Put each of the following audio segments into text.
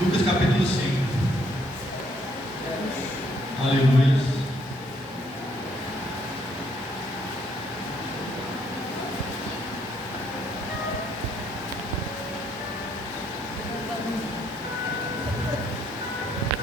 Lucas capítulo 5. Aleluia.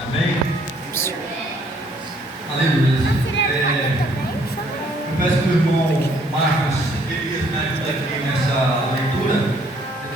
Amém? Aleluia. Eu peço que o irmão Marcos Elias me ajude aqui nessa leitura,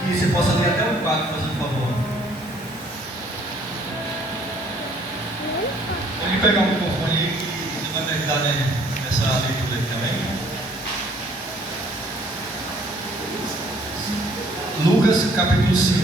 que você possa ler até o 4, fazendo favor. Pode pegar o microfone aí e você vai me ajudar nessa leitura aqui também. Lucas capítulo 5,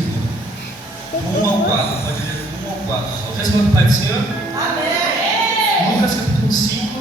1 ao 4. Pode ler 1 ao 4. Vocês vão Pai do Senhor? Amém. Lucas capítulo 5,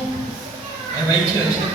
vai em diante, né?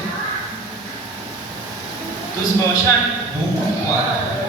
Todos vão achar? 1 ao 4.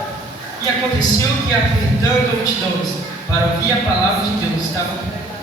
E aconteceu que, apertando multidões para ouvir a palavra de Deus,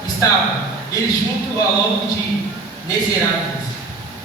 estavam eles junto ao lobo de Nezerápolis.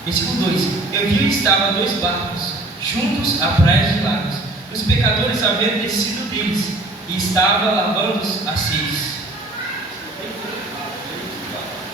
Versículo 2: Eu vi e estavam 2 barcos juntos à praia de Lagos, os pecadores havendo descido deles, e estavam lavando as sedes.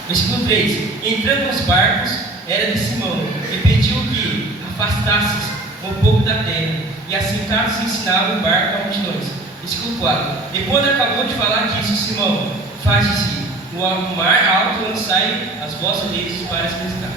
Versículo 3: Entrando nos barcos, era de Simão, e pediu que afastasse um pouco da terra, e assentados ensinava o barco a multidões. Versículo 4: E quando acabou de falar disso, Simão faz-se o mar alto, lançai as vossas redes para se pescar.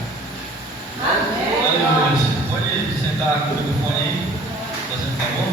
Amém. Aleluia. Pode sentar com o microfone aí, fazendo favor.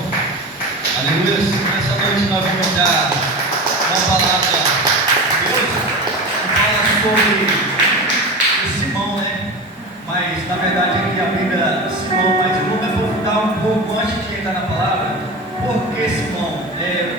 Aleluia. Nessa noite nós vamos dar uma palavra de Deus que fala sobre Simão, né? Mas na verdade aqui a Bíblia Simão, mas eu vou me aprofundar um pouco antes de entrar na palavra. Por que Simão?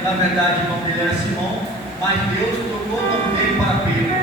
Na verdade o nome dele era Simão, mas Deus trocou o nome dele para Pedro.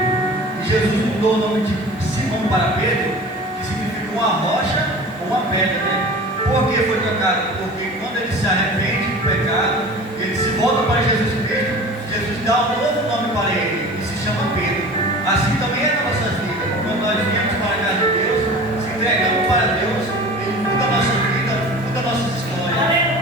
E Jesus mudou o nome de Simão para Pedro, que significa uma rocha ou uma pedra, né? Por que foi trocado? Porque quando ele se arrepende do pecado, ele se volta para Jesus Cristo, Jesus dá um novo nome para ele e se chama Pedro. Assim também é na nossa vida. Quando nós viemos para a casa de Deus, se entregamos para Deus, Ele muda a nossa vida, muda a nossa história.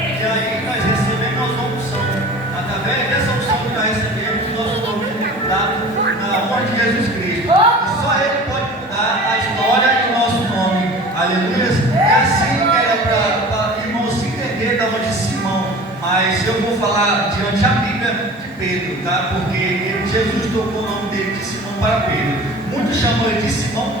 E aí nós recebemos uma unção. Através dessa unção que nós recebemos, nós somos mudados na mão de Jesus Cristo. E só Ele pode mudar a história e o nosso nome. Aleluia. É assim que era para irmãos se entender da onde Simão. Mas eu vou falar diante da Bíblia de Pedro, tá? Porque Jesus trocou o nome dele de Simão para Pedro. Muitos chamam ele de Simão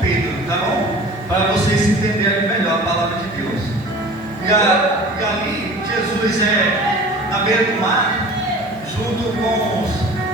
Pedro, tá bom? Para vocês entenderem melhor a palavra de Deus. E ali Jesus na beira do mar, junto com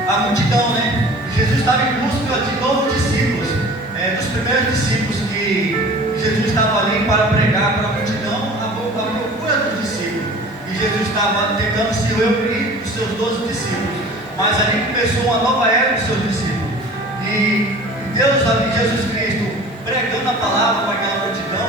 a multidão, né? Jesus estava em busca de novos discípulos, dos primeiros discípulos que Jesus estava ali para pregar para a multidão, a procura dos discípulos. E Jesus estava tentando se reunir com os seus 12 discípulos. Mas ali começou uma nova era dos seus discípulos. E Deus ali, Jesus Cristo, pregando a palavra para aquela multidão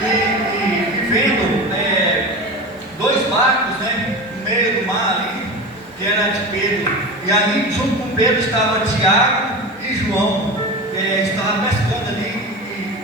e vendo 2 barcos, né, no meio do mar ali, que era de Pedro. E ali junto com Pedro estava Tiago e João, estavam pescando ali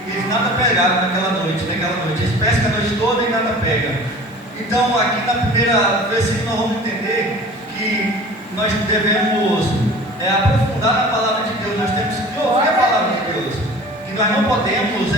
e eles nada pegaram naquela noite. Eles pescam a noite toda e nada pegam. Então aqui na primeira versículo nós vamos entender que nós devemos aprofundar na palavra de Deus. Nós temos que ouvir a palavra de Deus, que nós não podemos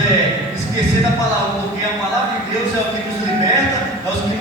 esquecer da palavra, porque a palavra de Deus é o que nos liberta, é o que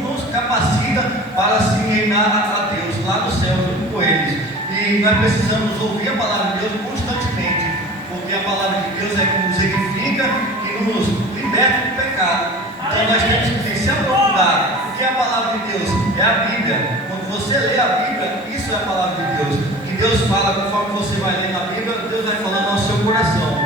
nos capacita para assim reinar a Deus lá no céu junto com eles. E nós precisamos ouvir a palavra de Deus constantemente, porque a palavra de Deus é que nos edifica, que nos liberta do pecado. Então nós temos que se aprofundar. O que é a palavra de Deus? É a Bíblia. Quando você lê a Bíblia, isso é a palavra de Deus. Que Deus fala, conforme você vai lendo a Bíblia, Deus vai falando ao seu coração.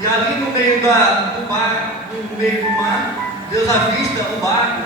E ali no meio do mar, Deus avista o barco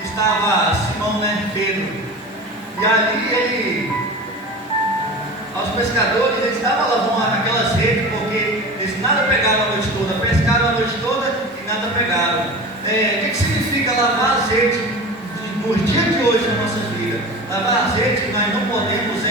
que estava Simão, né, Pedro. E ali aos pescadores, eles estavam lavando aquelas redes, porque eles nada pegaram a noite toda, pescaram a noite toda e nada pegaram. O que significa lavar azeite nos dias de hoje na nossa vida? Lavar azeite, nós não podemos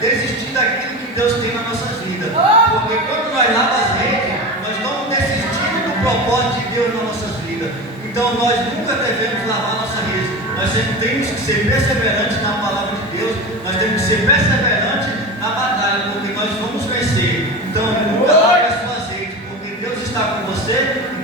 desistir daquilo que Deus tem na nossa vida. Porque quando nós lavamos azeite, nós estamos desistindo do propósito de Deus na nossas vidas. Então nós nunca devemos lavar nossa rede. Nós sempre temos que ser perseverantes na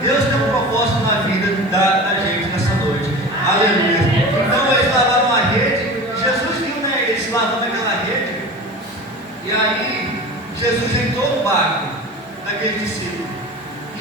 Deus tem um propósito na vida da gente nessa noite. Aleluia. Então eles lavaram a rede. Jesus viu, né? Eles lavando aquela rede. E aí Jesus entrou no barco daquele discípulo,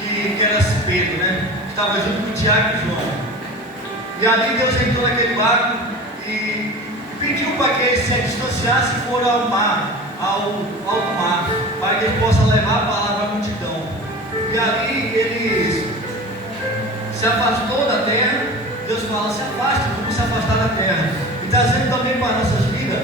que era Pedro, né? Estava junto com Tiago e João. E ali Deus entrou naquele barco e pediu para que eles se distanciassem e foram ao mar, ao mar, para que eles possam levar a palavra à multidão. E ali eles se afastou da terra. Deus fala: se afaste, vamos se afastar da terra. E trazendo também para nossas vidas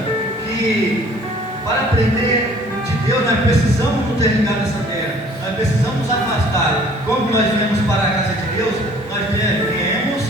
que para aprender de Deus nós precisamos nos desligar dessa terra. Nós precisamos nos afastar. Quando nós viemos para a casa de Deus, nós devemos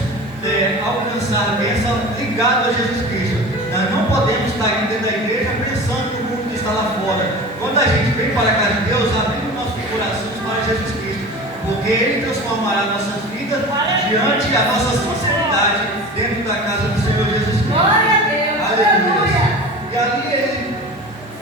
alcançar a bênção ligada a Jesus Cristo. Nós não podemos estar aqui dentro da igreja pensando no mundo que está lá fora. Quando a gente vem para a casa de Deus, abrimos nossos corações para Jesus Cristo, porque Ele transformará nossas vidas diante da nossa sinceridade dentro da casa do Senhor Jesus Cristo. Glória a Deus. Aleluia. E ali Ele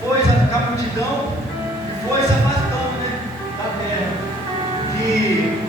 foi com a multidão e foi se afastando, né, da terra. E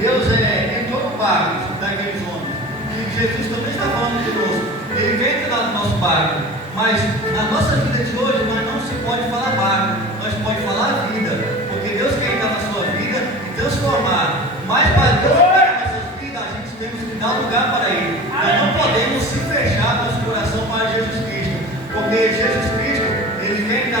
Deus entrou no barco daqueles homens. E Jesus também está falando de nós. Ele quer entrar no nosso barco. Mas na nossa vida de hoje, nós não se pode falar barco. Nós pode falar vida. Porque Deus quer entrar na sua vida e transformar. Mas para Deus entrar na nossa vida, a gente temos que dar lugar para Ele. Nós não podemos se fechar nosso coração para Jesus Cristo. Porque Jesus Cristo, Ele quer entrar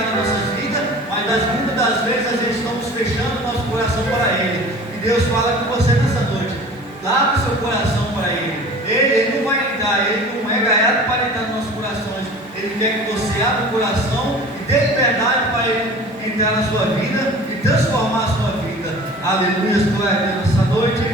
na nossa vida, mas muitas das vezes a gente estamos fechando nosso coração para Ele. E Deus fala com você nessa noite: lave o seu coração para Ele. Ele não vai entrar, Ele não é gaiado para entrar nos nossos corações. Ele quer que você abra o coração e dê liberdade para Ele entrar na sua vida e transformar a sua vida. Aleluia, glória a Deus nessa noite.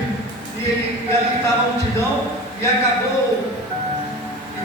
E ali estava a multidão e acabou. E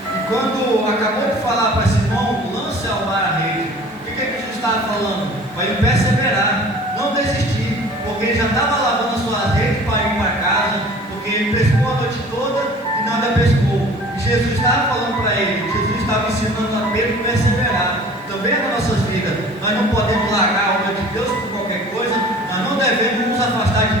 quando acabou de falar para Simão: lance ao mar a rede, o que Jesus estava falando? Para ele perseverar, não desistir, porque ele já estava lavando as suas redes para ir para casa, porque ele pescou a noite toda e nada pescou. E Jesus estava falando para ele, Jesus estava ensinando a Pedro a perseverar. Também nas nossas vidas, nós não podemos largar a obra de Deus por qualquer coisa. Nós não devemos nos afastar de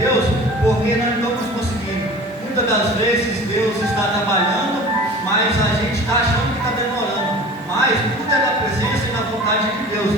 Deus, porque nós não estamos conseguindo. Muitas das vezes Deus está trabalhando, mas a gente está achando que está demorando. Mas tudo é da presença e da vontade de Deus.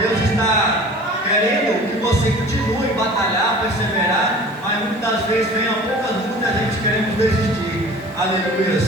Deus está querendo que você continue a batalhar, perseverar, mas muitas das vezes vem a poucas lutas e a gente queremos desistir. Aleluia.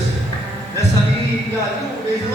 Nessa ali, ele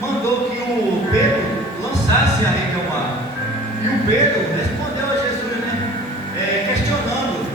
mandou que o Pedro lançasse a rede ao mar. E o Pedro respondeu a Jesus, né? Questionando: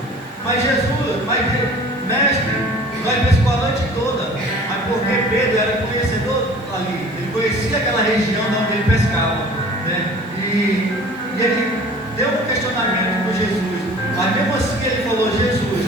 mestre, nós pescou a noite toda. Mas porque Pedro era conhecedor ali, ele conhecia aquela região onde ele pescava, né? E ele deu um questionamento para Jesus, mas mesmo assim ele falou: Jesus,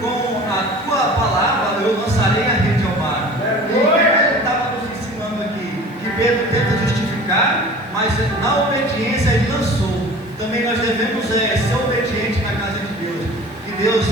com a tua palavra eu lançarei a rede ao mar. E ele estava nos ensinando aqui que Pedro tenta justificar, mas na obediência ele lançou. Também nós devemos ser obedientes na casa de Deus. E Deus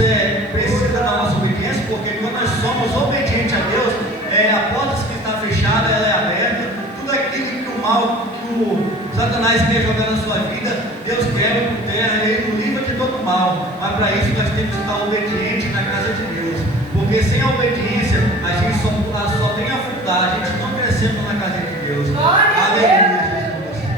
precisa da nossa obediência, porque quando nós somos obedientes a Deus, a porta que está fechada, ela é aberta. Tudo aquilo que o mal, que o Satanás quer jogar na sua vida, Deus quebra por terra, Ele nos livra de todo mal. Mas para isso nós temos que estar obedientes na casa de Deus. Porque sem a obediência, a gente só tem a afundar, a gente não crescemos na casa de Deus. Aleluia, Jesus.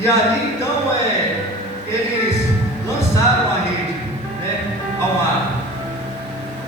E ali então eles lançaram a rede, né, ao mar.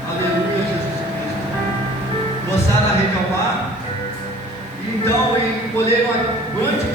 Aleluia, Jesus Cristo. Lançaram a rede ao mar. E então eles colheram uma grande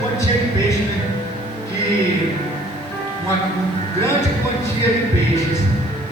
quantia de peixe, né? Uma grande quantia de peixes.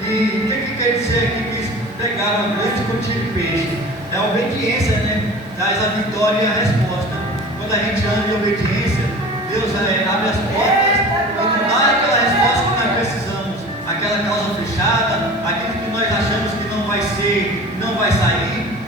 E o que quer dizer aqui que eles pegaram uma grande quantia de peixe? É a obediência, né? Traz a vitória e a resposta. Quando a gente anda em obediência, Deus abre as portas e nos dá aquela resposta que nós precisamos. Aquela causa fechada, aquilo que nós achamos que não vai sair.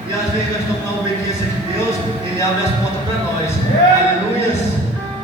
E às vezes nós estamos na obediência de Deus, Ele abre as portas para nós. Aleluia.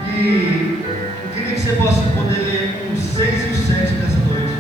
E eu queria que você possa poder ler os 6 e os 7 dessa noite.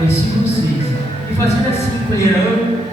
Versículo 6. E fazendo assim, colherão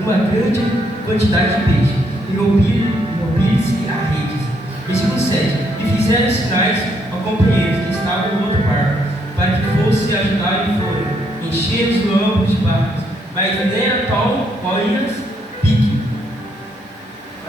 uma grande quantidade de peixe, e rompiram-se a redes. Versículo 7. E fizeram sinais aos companheiros que estavam no outro barco, para que fosse ajudar e foram. Encheram os lambos de barcos, mas nem a tal colhas pique.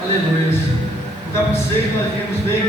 Aleluia. No capítulo 6 nós vimos bem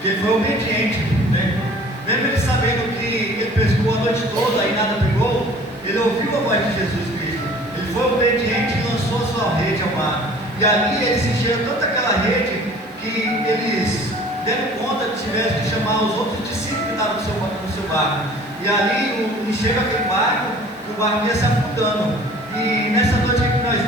que ele foi obediente, né? Mesmo ele sabendo que ele pescou a noite toda e nada pegou, ele ouviu a voz de Jesus Cristo. Ele foi obediente e lançou a sua rede ao mar. E ali eles encheram tanta aquela rede que eles deram conta que tivessem que chamar os outros discípulos que estavam no seu barco. E ali encheram aquele barco, e o barco ia se afundando. E nessa noite que nós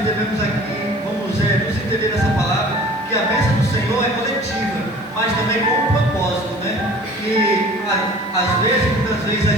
devemos aqui, vamos nos entender nessa palavra, que a bênção do Senhor é coletiva, mas também com um propósito, né? E às vezes, muitas vezes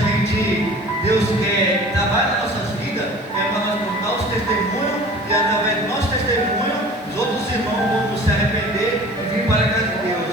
Deus quer trabalhar nas nossas vidas, para nós contar os testemunhos, e através do nosso testemunho, os outros irmãos vão se arrepender e vir para a casa de Deus.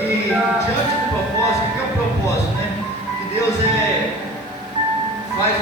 E diante do propósito, o que é um propósito, né? Que Deus faz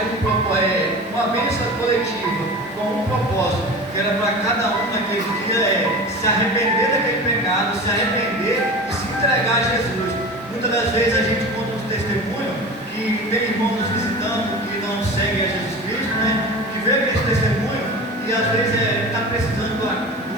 uma bênção coletiva com um propósito, que era para cada um naquele dia se arrepender daquele pecado, se arrepender e se entregar a Jesus. Muitas das vezes a gente conta um testemunho que tem irmãos nos visitando que não seguem a Jesus Cristo, né? Que vê aquele testemunho e às vezes está precisando de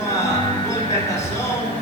uma libertação,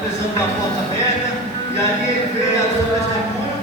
precisando de uma porta aberta, e aí ele vê o seu testemunho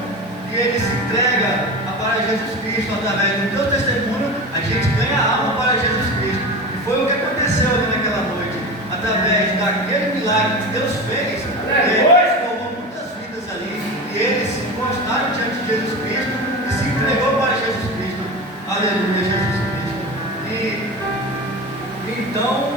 e ele se entrega para Jesus Cristo. Através do teu testemunho a gente ganha a alma para Jesus Cristo, e foi o que aconteceu ali naquela noite. Através daquele milagre que Deus fez, transformou muitas vidas ali, e eles se prostraram diante de Jesus Cristo e se entregou para Jesus Cristo. Aleluia, Jesus Cristo. E então,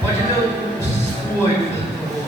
pode ler o 8, por favor.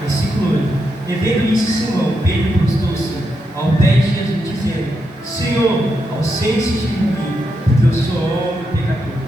Versículo 8. E vendo isso, Simão Pedro prostou-se ao pé de Jesus, dizendo: Senhor, ausente de mim, porque eu sou homem pecador.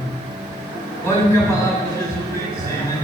Olha o que a palavra de Jesus veio dizer, né?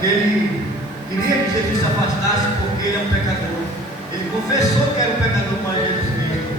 Que ele queria que Jesus se afastasse porque ele é um pecador. Ele confessou que era um pecador para Jesus Cristo.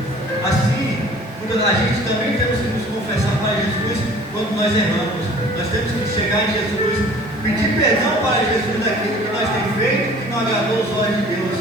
Assim, a gente também temos que nos confessar para Jesus quando nós erramos. Nós temos que chegar em Jesus, pedir perdão para Jesus daquilo que nós temos feito que não agradou os olhos de Deus.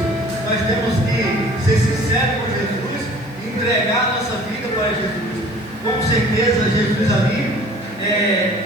Nós temos que ser sinceros com Jesus e entregar a nossa vida para Jesus. Com certeza, Jesus ali,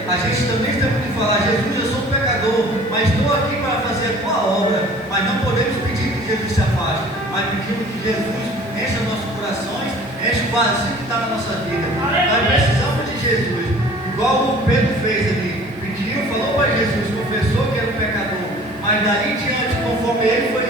a gente também tem que falar: Jesus, eu sou um pecador, mas estou aqui para fazer a tua obra. Mas não podemos pedir que Jesus se afaste, mas pedimos que Jesus encha nossos corações, enche o vazio que está na nossa vida. Nós precisamos de Jesus, igual o Pedro fez ali. Pediu, falou para Jesus, confessou que era um pecador, mas daí em diante, conforme ele foi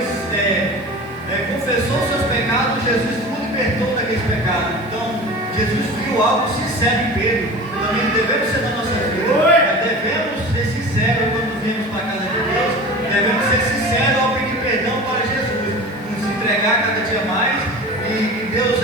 confessou seus pecados, Jesus o libertou daqueles pecados. Então, Jesus viu algo sincero em Pedro. Também devemos ser na nossa vida. Nós devemos ser sinceros quando viemos para a casa de Deus. Devemos ser sinceros ao pedir perdão para Jesus, nos entregar cada dia mais, e Deus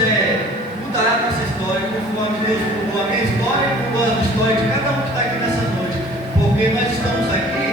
mudará a nossa história, conforme Deus mudou a minha história e mudou a história de cada um que está aqui nessa noite. Porque nós estamos aqui,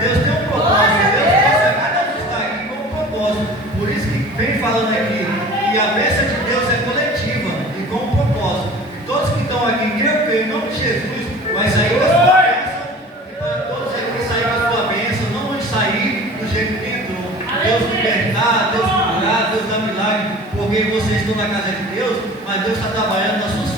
Deus tem um propósito, Deus pensa cada um que está aqui com um propósito. Por isso que vem falando aqui que a bênção de Deus é coletiva e com um propósito. E todos que estão aqui, creio que em nome de Jesus, vai sair da sua bênção, e para todos aqui sair da sua bênção, não vão sair do jeito que entrou. Deus libertar, Deus curar, Deus dar milagre, porque vocês estão na casa de Deus, mas Deus está trabalhando nas suas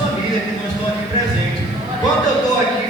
famílias que não estão aqui presentes. Quando eu estou aqui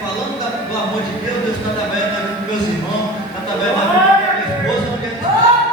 falando do amor de Deus, Deus está trabalhando na vida dos meus irmãos, está trabalhando na vida da minha esposa, onde ela está.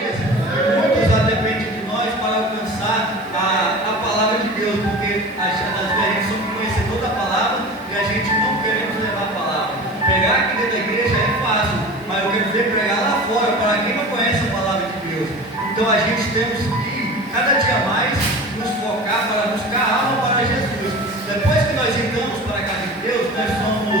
Muitos já dependem de nós para alcançar a palavra de Deus, porque às vezes a gente só conhece toda a palavra e a gente não queremos levar a palavra. Pegar aqui dentro da igreja é fácil, mas eu quero ver pregar lá fora para quem não conhece a palavra de Deus. Então a gente temos que cada dia mais nos focar para buscar alma para Jesus. Depois que nós entramos para a casa de Deus, nós somos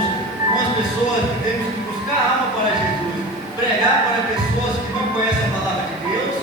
umas pessoas que temos que buscar alma para Jesus, pregar para pessoas que não conhecem a palavra de Deus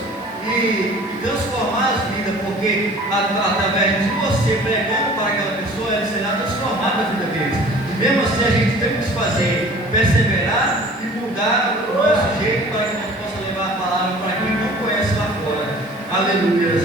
e transformar as vidas, porque através de você pregando para aquela pessoa, ela será transformada a vida deles. E mesmo assim a gente tem que se fazer, perseverar e mudar o nosso jeito para que nós possamos levar a palavra para quem não conhece lá fora. Aleluia.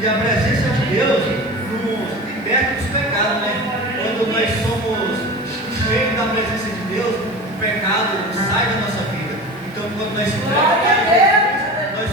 E a presença de Deus nos liberta dos pecados, né? Quando nós somos cheios da presença de Deus, o pecado sai da nossa vida. Então quando nós se entregamos, nós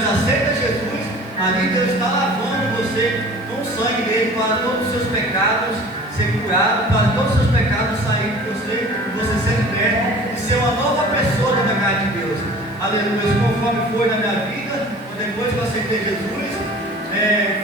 nós aceitamos Jesus, ali Deus está lavando você com o sangue dele para todos os seus pecados ser curado, para todos os seus pecados sair de você ser liberto e ser uma nova pessoa dentro da casa de Deus. Aleluia. Conforme foi na minha vida, depois que eu aceitei Jesus,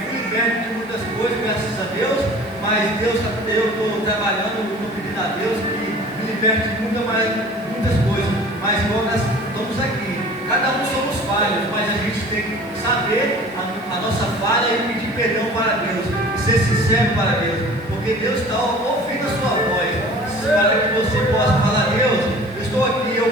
fui liberto de muitas coisas, graças a Deus, mas eu estou trabalhando, estou pedindo a Deus que me liberte de muitas coisas, mas igual nós estamos aqui, cada um somos falhos, mas a gente tem que saber a nossa falha e pedir perdão para Deus, e ser sincero para Deus, porque Deus está ouvindo a sua voz, para que você possa falar: Deus, eu estou aqui, eu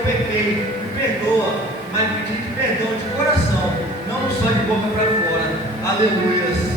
pequei, me perdoa, mas pedir perdão de coração, não só de boca para fora. Aleluias.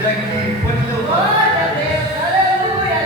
E aqui, pode ler o Glória a Deus, aleluia.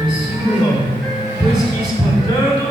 Versículo 9. Pois que espantando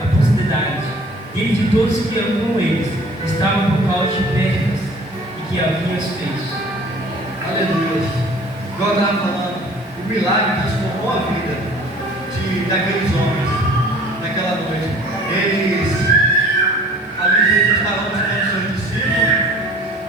a posteridade, dentre todos que amam eles, estavam por causa de pedras e que haviam feito. Aleluia. Igual eu estava falando, o milagre transformou a vida daqueles homens naquela noite. Ali Jesus estava buscando seus discípulos,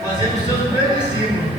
fazendo os seus primeiros discípulos.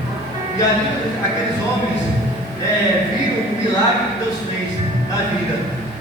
E ali aqueles homens viram o milagre que Deus fez na vida.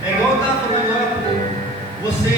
É igual eu estava falando agora há pouco. Você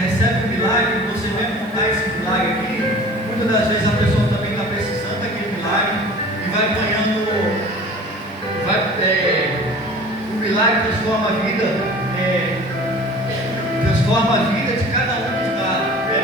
recebe um milagre, você vem contar esse milagre aqui. Muitas das vezes a pessoa também está precisando daquele milagre e vai ganhando. O milagre transforma a vida de cada um que está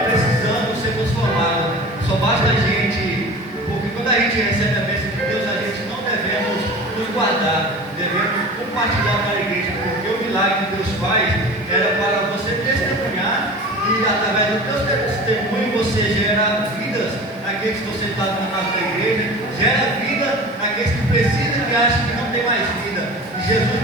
precisando ser transformado. Só basta a gente, porque quando a gente recebe a bênção de Deus, a gente não devemos nos guardar, devemos compartilhar com a igreja, porque o milagre que Deus faz era para você testemunhar, e através do teu testemunho você gera vidas naqueles que você está no caso da igreja, gera vida naqueles que precisam e acham que não tem mais vida. Jesus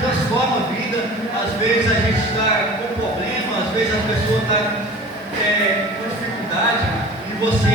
transforma a vida. Às vezes a gente está com problema, às vezes a pessoa está com dificuldade, e você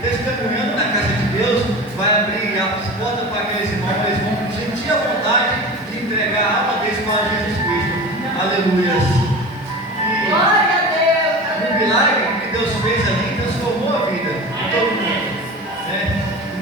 testemunhando na casa de Deus vai abrir as portas para aqueles irmãos, eles vão sentir a vontade de entregar a alma deles para Jesus Cristo. Aleluia. Glória a Deus, O aleluia. milagre que Deus fez ali transformou a vida de todo mundo.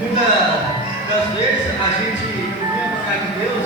Muitas das vezes a gente vinha para a casa de Deus,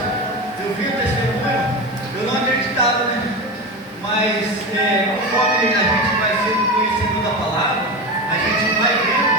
eu via o testemunho, eu não acreditava, né? Mas conforme a gente vai sendo conhecendo da palavra, a gente vai vendo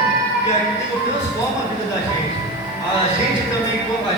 que aquilo transforma a vida da gente. A gente também, quando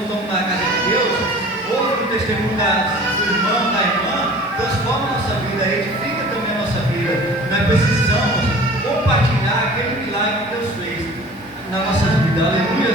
estamos na casa de Deus, ouve o testemunho do irmão, da irmã, transforma a nossa vida, edifica também a nossa vida. Nós precisamos compartilhar aquele milagre que Deus fez na nossa vida. Aleluia.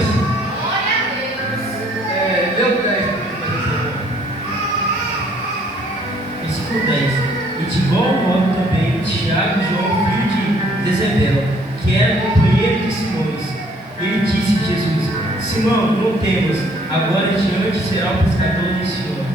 Glória a Deus. Leu 10. Versículo 10. E de igual modo também Tiago, João, filho de Zebedeu, que era companheiro de Simões, ele disse a Jesus: Simão, não temas, agora em diante será o pescador desse homem.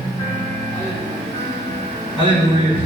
Aleluia.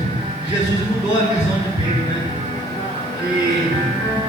Jesus mudou a visão de Pedro, né?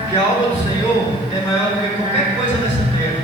Que a obra do Senhor é maior do que qualquer coisa nessa terra.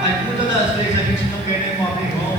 Mas muitas das vezes a gente não queremos abrir mão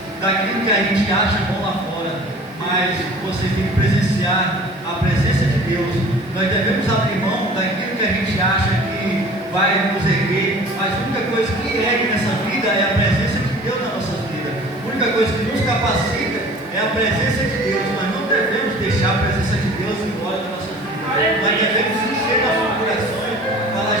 daquilo que a gente acha bom lá fora, mas você tem que presenciar a presença de Deus. Nós devemos abrir mão daquilo que a gente acha que vai nos erguer, mas a única coisa que ergue nessa vida é a presença de Deus na nossa vida. A única coisa que nos capacita é a presença de Deus. Nós não devemos deixar a presença de Deus embora da nossa vida. Nós devemos encher nosso coração e falar: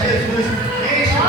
Jesus, enche o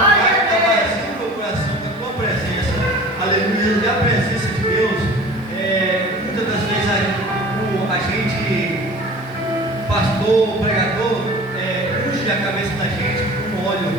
meu coração com a tua presença. Aleluia. E a presença de Deus, muitas das vezes a gente, pastor, pregador, unge a cabeça da gente com óleo,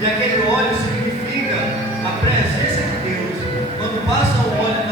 e aquele óleo significa a presença de Deus. Quando passa o óleo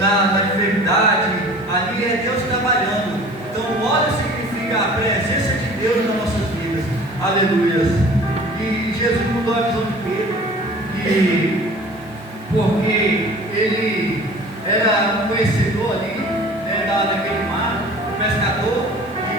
na enfermidade, ali é Deus trabalhando. Então o óleo significa a presença de Deus nas nossas vidas. Aleluia. E Jesus mudou a visão de Pedro, porque ele era um conhecedor ali, daquele mar, um pescador,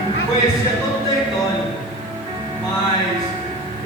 e conhecia todo o território, mas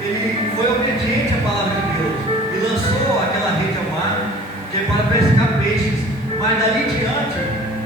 ele foi obediente à palavra de Deus e lançou aquela rede ao mar, que é para pescar peixes. Mas dali em diante,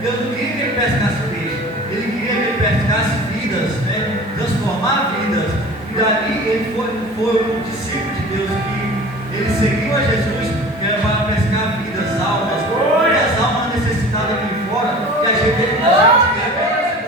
Deus não queria que ele pescasse peixe, ele queria que ele pescasse vidas, né? Transformar vidas. E dali ele foi um discípulo de Deus que ele seguiu a Jesus, que era para pescar vidas, almas, muitas almas necessitadas aqui fora, que a gente deve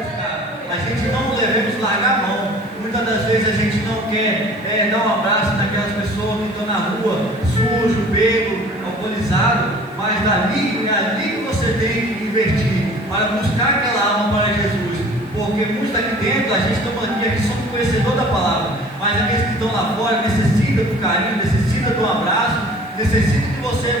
buscar. A gente não devemos largar a mão. Muitas das vezes a gente não quer dar um abraço naquelas pessoas que estão na rua, sujo, bêbado, alcoolizado, mas é ali que você tem que investir para buscar aquela alma para Jesus. Porque muitos daqui dentro, a gente estamos aqui somos conhecedores da palavra, mas aqueles que estão lá fora necessitam do carinho, necessitam do abraço, necessitam que você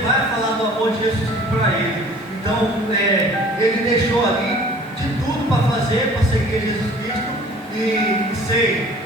vai falar do amor de Jesus para ele. Então, ele deixou ali de tudo para fazer, para seguir Jesus Cristo e ser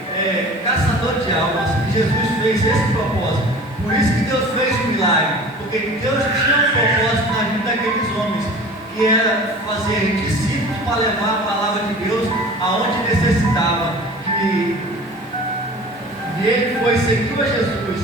caçador de almas. E Jesus fez esse propósito. Por isso que Deus fez um milagre, porque Deus tinha um propósito na vida daqueles homens, que era fazer discípulos para levar a palavra de Deus aonde necessitava. E ele seguiu a Jesus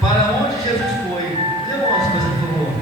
para onde Jesus foi. Demonstra, por favor.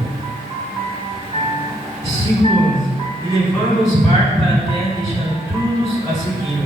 Versículo 11. E levando os barcos para a terra, deixando todos a seguir.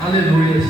Aleluia.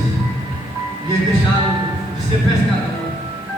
E eles deixaram de ser pescador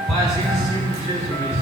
para ser discípulos de Jesus.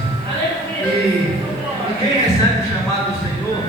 E quem recebe o chamado do Senhor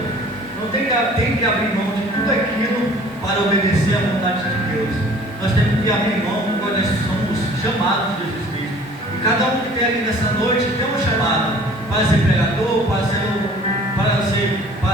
não tem que abrir mão de tudo aquilo para obedecer à vontade de Deus. Nós temos que abrir mão quando nós somos chamados de Jesus Cristo. E cada um que tem aqui nessa noite tem um chamado para ser pregador, para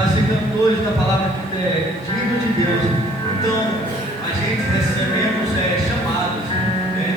ser cantores da palavra digno de Deus. Então, a gente recebemos chamados, né?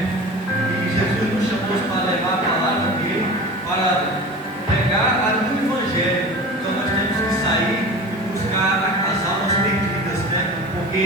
E Jesus nos chamou para levar a palavra dele, para pregar no Evangelho. Então, nós temos que sair e buscar as almas perdidas, né? Porque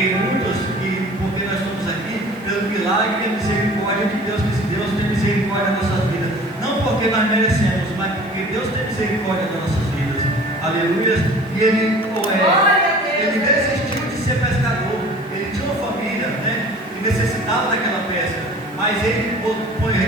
nós estamos aqui pelo milagre e a misericórdia de Deus, que Deus tem misericórdia das nossas vidas. Não porque nós merecemos, mas porque Deus tem misericórdia das nossas vidas. Aleluia. E ele desistiu de ser pescador. Ele tinha uma família, né? Que necessitava daquela pesca. Mas ele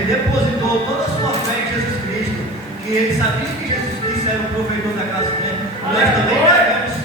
depositou toda a sua fé em Jesus Cristo. Que ele sabia que Jesus Cristo era o provedor da casa dele. Nós também devemos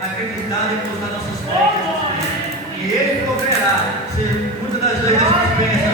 acreditar e depositar nossas fé em Jesus Cristo. E ele proverá. Muitas das vezes a gente pensa: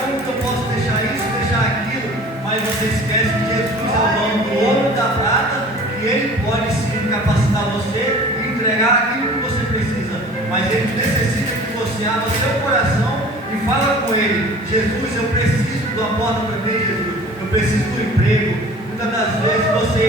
como que eu posso deixar isso, deixar aquilo? Mas você esquece que Jesus é o dono do ouro e da prata, e ele pode sim capacitar você e entregar aquilo que você precisa. Mas ele necessita que você abra o seu coração e fala com ele: Jesus, eu preciso de uma porta para mim, Jesus. Eu preciso do emprego. Muitas das vezes você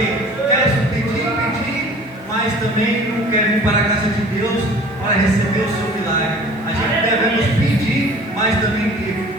quer pedir, mas também não quer vir para a casa de Deus para receber o seu milagre. A gente devemos pedir, mas também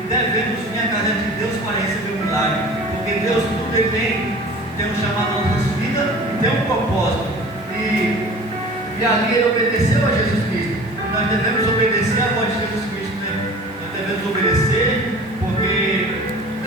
devemos vir à casa de Deus para receber o milagre. Porque Deus tudo ele tem um chamado nas nossas vidas e tem um propósito. E ali ele obedeceu a Jesus Cristo. Nós devemos obedecer a voz de Jesus Cristo, né? Nós devemos obedecer, porque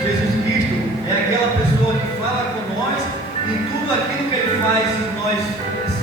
Jesus Cristo é aquela pessoa que fala com nós, e tudo aquilo que ele faz, se nós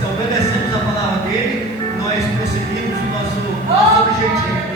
obedecemos a palavra dele, nós conseguimos o nosso objetivo.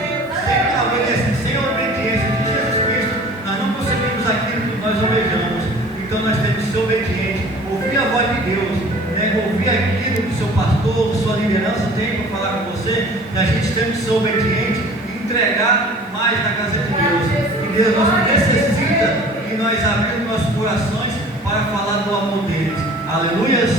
Sem a obediência de Jesus Cristo, nós não conseguimos aquilo que nós almejamos. Então nós temos que ser obedientes, ouvir a voz de Deus, né? Ouvir aquilo que o seu pastor, sua liderança tem para falar com você. E a gente tem que ser obediente e entregar mais na casa de Deus. E Deus necessita que nós abrimos nossos corações para falar do amor deles. Aleluias,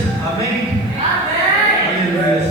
amém? Amém. Aleluias.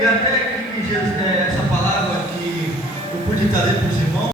E até que essa palavra que eu pude trazer para os irmãos.